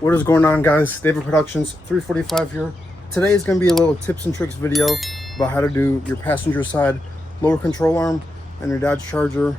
What is going on, guys? David Productions 345 here. Today is going to be a little tips and tricks video about how to do your passenger side lower control arm and your Dodge Charger,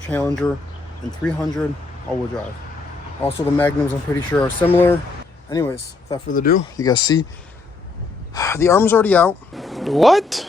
Challenger, and 300 all-wheel drive. Also, the Magnums, I'm pretty sure, are similar. Anyways, without further ado, you guys see the arm's already out. What?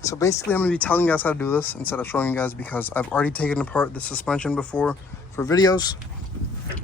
So basically, I'm going to be telling you guys how to do this instead of showing you guys, because I've already taken apart the suspension before for videos.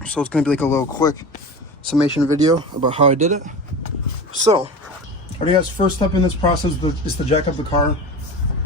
So it's going to be like a little quick summation video about how I did it. So, already guys, first step in this process is to jack up the car.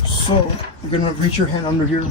So you're going to reach your hand under here,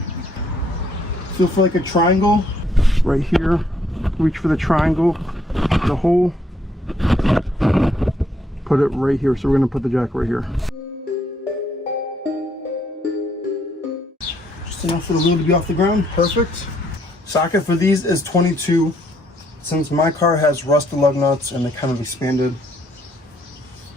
feel for like a triangle right here, reach for the triangle, the hole, put it right here. So we're going to put the jack right here. Just enough for the lube to be off the ground. Perfect. Socket for these is 22. Since my car has rusted lug nuts and they kind of expanded,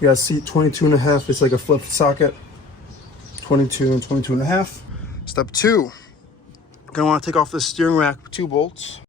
you guys see 22.5. It's like a flip socket. 22 and 22.5. Step 2, you're gonna want to take off this steering rack with 2 bolts,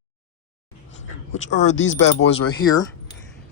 which are these bad boys right here.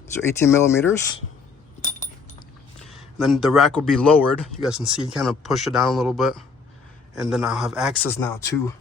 These are 18 millimeters. And then the rack will be lowered. You guys can see, kind of push it down a little bit, and then I'll have access now to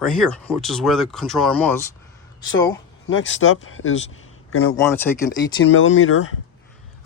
right here, which is where the control arm was. So next step is you're gonna want to take an 18 millimeter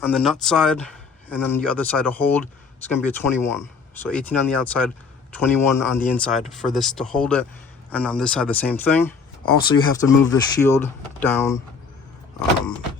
on the nut side, and then the other side to hold is gonna be a 21. So 18 on the outside, 21 on the inside for this to hold it, and on this side the same thing. Also, you have to move the shield down.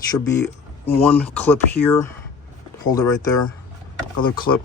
Should be one clip here, hold it right there, other clip,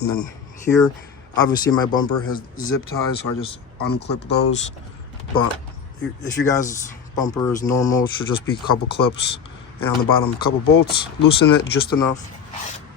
and then here. Obviously my bumper has zip ties, so I just unclip those, but if you guys' bumper is normal, it should just be a couple clips, and on the bottom a couple bolts. Loosen it just enough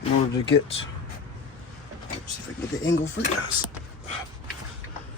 in order to get, let's see if I can get the angle for you guys.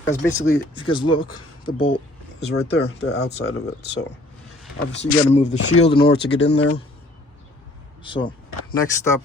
Guys, basically, if you guys look, the bolt is right there, the outside of it. So obviously you got to move the shield in order to get in there. So next step,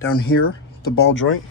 down here, the ball joint,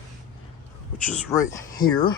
which is right here.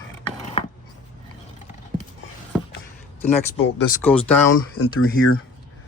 The next bolt, this goes down and through here.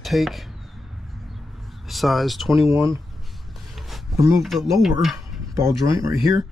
Take size 21, remove the lower ball joint right here,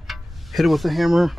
hit it with a hammer.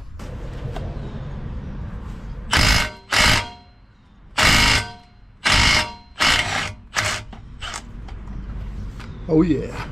Oh yeah.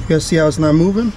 You guys see how it's not moving?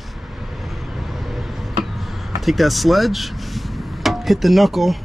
Take that sledge, hit the knuckle,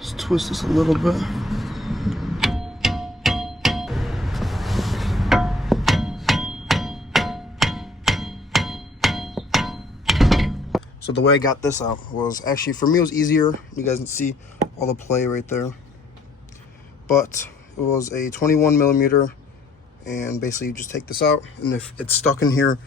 just twist this a little bit. So the way I got this out was, actually for me it was easier. You guys can see all the play right there. But it was a 21 millimeter, and basically you just take this out, and if it's stuck in here,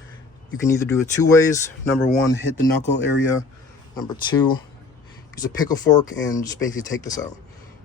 you can either do it 2 ways. Number 1, hit the knuckle area. Number 2, use a pickle fork and just basically take this out.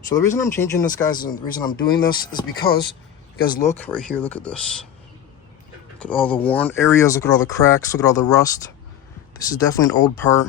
So the reason I'm changing this, guys, and the reason I'm doing this is because, you guys look right here, look at this. Look at all the worn areas, look at all the cracks, look at all the rust. This is definitely an old part.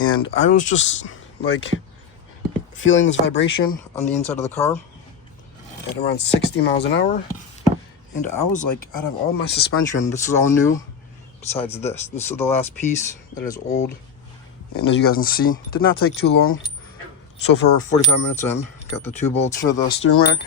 And I was just like feeling this vibration on the inside of the car at around 60 miles an hour. And I was like, out of all my suspension, this is all new besides this. This is the last piece that is old. And as you guys can see, it did not take too long. So for 45 minutes in, got the 2 bolts for the steering rack.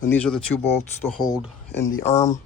And these are the 2 bolts to hold in the arm,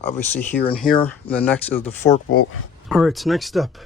obviously here and here. And then next is the fork bolt. All right, so next step.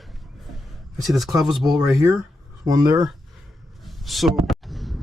I see this Clevis bolt right here, one there. So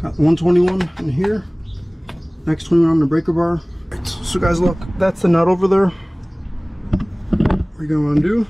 got 121 in here, next 21 on the breaker bar. Right, so guys, look, that's the nut over there. What you're gonna want to do,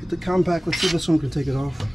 get the compact. Let's see if this one can take it off.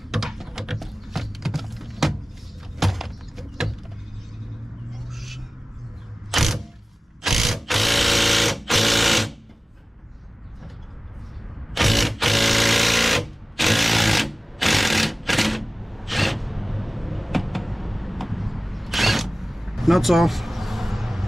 Nuts off,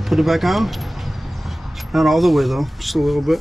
put it back on. Not all the way though, just a little bit.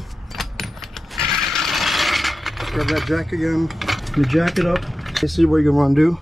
Grab that jack again, and jack it up. Basically what you're gonna want to do,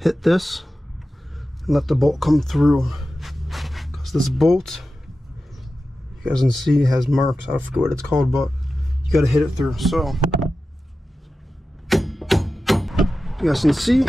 hit this and let the bolt come through, because this bolt, you guys can see, has marks. I forget what it's called, but you got to hit it through. So you guys can see,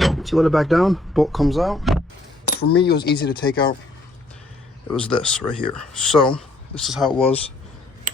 once you let it back down, bolt comes out. For me, it was easy to take out. It was this right here. So this is how it was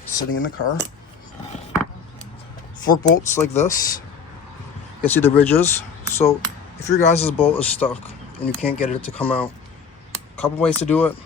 sitting in the car. Fork bolts like this. You can see the ridges. So if your guys' bolt is stuck and you can't get it to come out, a couple ways to do it.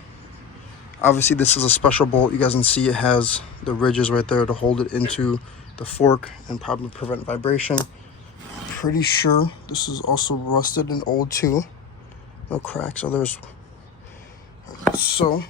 Obviously this is a special bolt. You guys can see it has the ridges right there to hold it into the fork and probably prevent vibration. Pretty sure this is also rusted and old too. No cracks. So there's so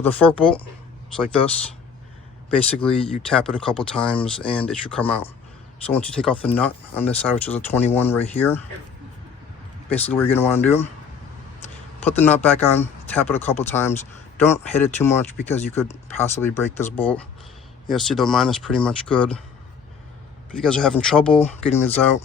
the fork bolt is like this. Basically you tap it a couple times and it should come out. So once you take off the nut on this side, which is a 21 right here, basically what you're going to want to do, put the nut back on, tap it a couple times. Don't hit it too much because you could possibly break this bolt. You guys see though, mine is pretty much good. If you guys are having trouble getting this out,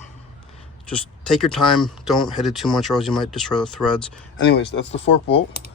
just take your time. Don't hit it too much or else you might destroy the threads. Anyways, that's the fork bolt.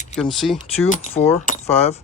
You can see 2, 4, 5.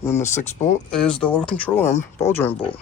And then the 6th bolt is the lower control arm ball joint bolt.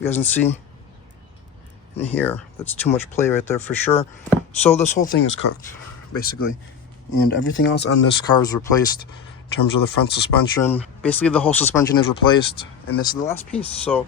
You guys can see in here, that's too much play right there for sure. So this whole thing is cooked, basically. And everything else on this car is replaced in terms of the front suspension. Basically the whole suspension is replaced, and this is the last piece. So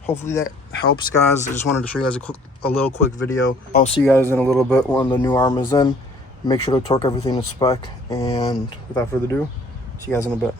hopefully that helps, guys. I just wanted to show you guys a little quick video. I'll see you guys in a little bit when the new arm is in. Make sure to torque everything to spec, and without further ado, see you guys in a bit.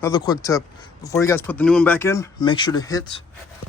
Another quick tip, before you guys put the new one back in, make sure to hit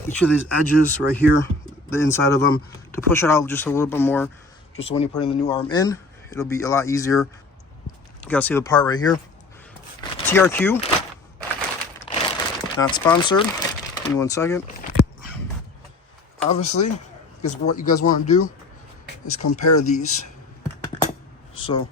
each of these edges right here, the inside of them, to push it out just a little bit more, just so when you're putting the new arm in, it'll be a lot easier. You guys see the part right here. TRQ, not sponsored. Give me 1 second. Obviously, because what you guys want to do is compare these. So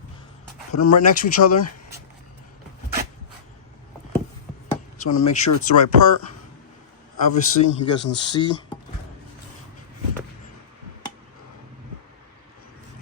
put them right next to each other. Just want to make sure it's the right part. Obviously, you guys can see,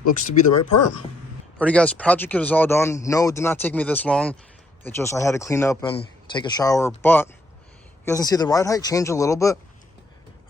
looks to be the right part. Alrighty guys, project is all done. No, it did not take me this long. It just, I had to clean up and take a shower, but you guys can see the ride height changed a little bit.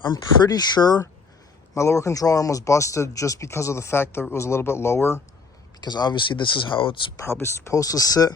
I'm pretty sure my lower control arm was busted just because of the fact that it was a little bit lower, because obviously this is how it's probably supposed to sit.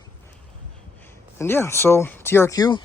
And yeah, so TRQ,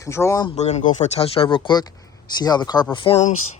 control arm, we're gonna go for a test drive real quick, see how the car performs.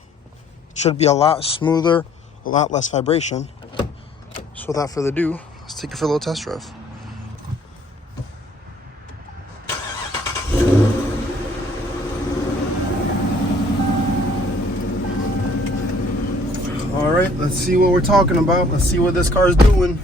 It should be a lot smoother, a lot less vibration. So without further ado, let's take it for a little test drive. All right, let's see what we're talking about. Let's see what this car is doing.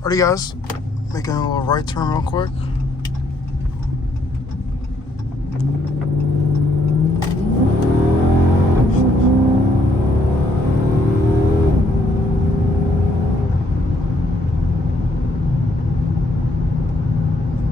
Alrighty guys, making a little right turn real quick.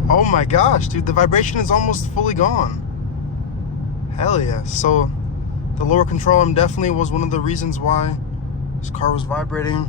Oh my gosh, dude, the vibration is almost fully gone. Hell yeah. So the lower control arm definitely was one of the reasons why this car was vibrating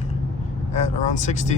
at around 60.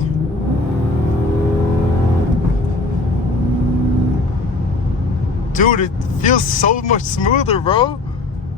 Dude, it feels so much smoother, bro.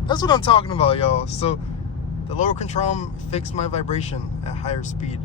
That's what I'm talking about, y'all. So the lower control arm fixed my vibration at higher speed.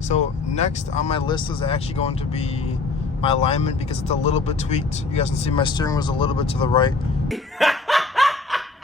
So next on my list is actually going to be my alignment, because it's a little bit tweaked. You guys can see my steering was a little bit to the right.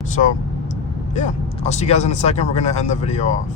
So yeah, I'll see you guys in a second. We're gonna end the video off.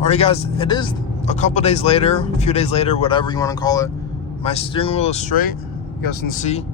Alright guys, it is a couple days later, a few days later, whatever you want to call it. My steering wheel is straight. You guys can see.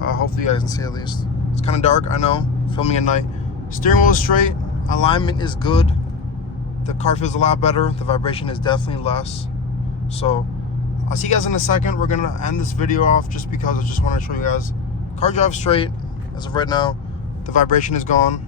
Hopefully you guys can see at least. It's kind of dark, I know, filming at night. Steering wheel is straight, alignment is good. The car feels a lot better. The vibration is definitely less. So I'll see you guys in a second. We're gonna end this video off just because I just want to show you guys car drive straight. As of right now, the vibration is gone.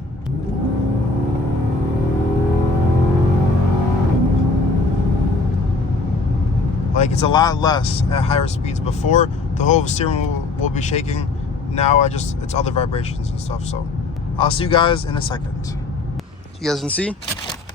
Like, it's a lot less at higher speeds. Before, the whole steering wheel will be shaking. Now it's other vibrations and stuff. So I'll see you guys in a second. So you guys can see,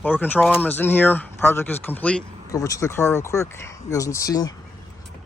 lower control arm is in here. Project is complete. Go over to the car real quick. You guys can see,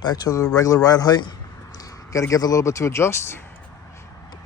back to the regular ride height. Got to give it a little bit to adjust.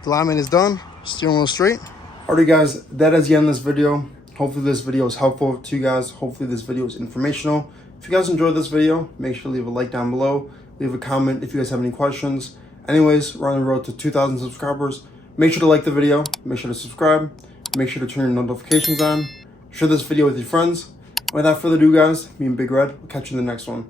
The alignment is done. Steering wheel straight. Alright guys, that is the end of this video. Hopefully this video is helpful to you guys. Hopefully this video is informational. If you guys enjoyed this video, make sure to leave a like down below. Leave a comment if you guys have any questions. Anyways, we're on the road to 2,000 subscribers. Make sure to like the video. Make sure to subscribe. Make sure to turn your notifications on. Share this video with your friends. Without further ado guys, me and Big Red will catch you in the next one.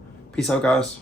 Peace out guys.